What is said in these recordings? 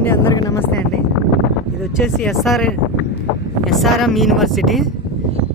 అండి, అందరికీ నమస్తే అండి. ఇది వచ్చేసి ఎస్ఆర్ఎం యూనివర్సిటీ.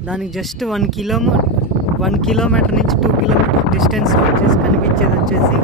దానికి జస్ట్ 1 కిలోమీటర్ నుంచి 2 కిలోమీటర్ డిస్టెన్స్ వచ్చేసి కనిపించేది వచ్చేసి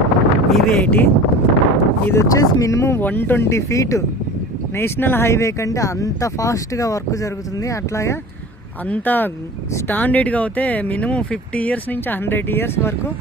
ఈవీఐటీ. ఇది వచ్చేసి మినిమం 120 ఫీట్ నేషనల్ హైవే కంటే అంత ఫాస్ట్గా వర్క్ జరుగుతుంది. అట్లాగే అంత స్టాండర్డ్గా అయితే మినిమం 50 ఇయర్స్ నుంచి 100 ఇయర్స్ వరకు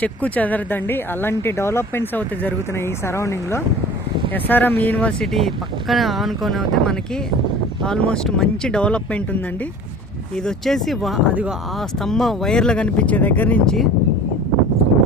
చెక్కు చెదరదండి. అలాంటి డెవలప్మెంట్స్ అయితే జరుగుతున్నాయి ఈ సరౌండింగ్లో. ఎస్ఆర్ఎం యూనివర్సిటీ పక్కన ఆనుకొని అయితే మనకి ఆల్మోస్ట్ మంచి డెవలప్మెంట్ ఉందండి. ఇది వచ్చేసి అదిగో ఆ స్తంభం వైర్లు కనిపించే దగ్గర నుంచి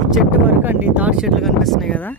ఈ చెట్టు వరకు అండి, తాటి చెట్లు కనిపిస్తున్నాయి కదా,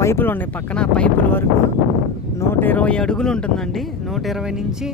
పైపులు ఉన్నాయి పక్కన. పైపుల వరకు 120 అడుగులు ఉంటుందండి. 120 నుంచి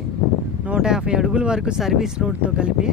150 అడుగుల వరకు సర్వీస్ రోడ్తో కలిపి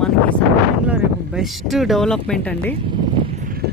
మనకి సరౌండింగ్లో రేపు బెస్ట్ డెవలప్మెంట్ అండి.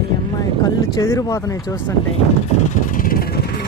ఈ అమ్మాయి కళ్ళు చెదిరిపోతున్నాయి చూస్తుంటే.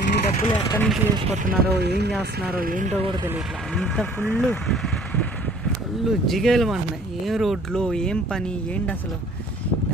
ఈ డబ్బులు ఎక్కడి నుంచి చేసుకొస్తున్నారో, ఏం చేస్తున్నారో ఏంటో కూడా తెలియట్లా. అంత కళ్ళు జిగేలు అంటున్నాయి. ఏం రోడ్లు, ఏం పని, ఏంటి అసలు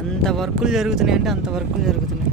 ఎంత వర్కులు జరుగుతున్నాయి అంటే అంత వర్కులు జరుగుతున్నాయి.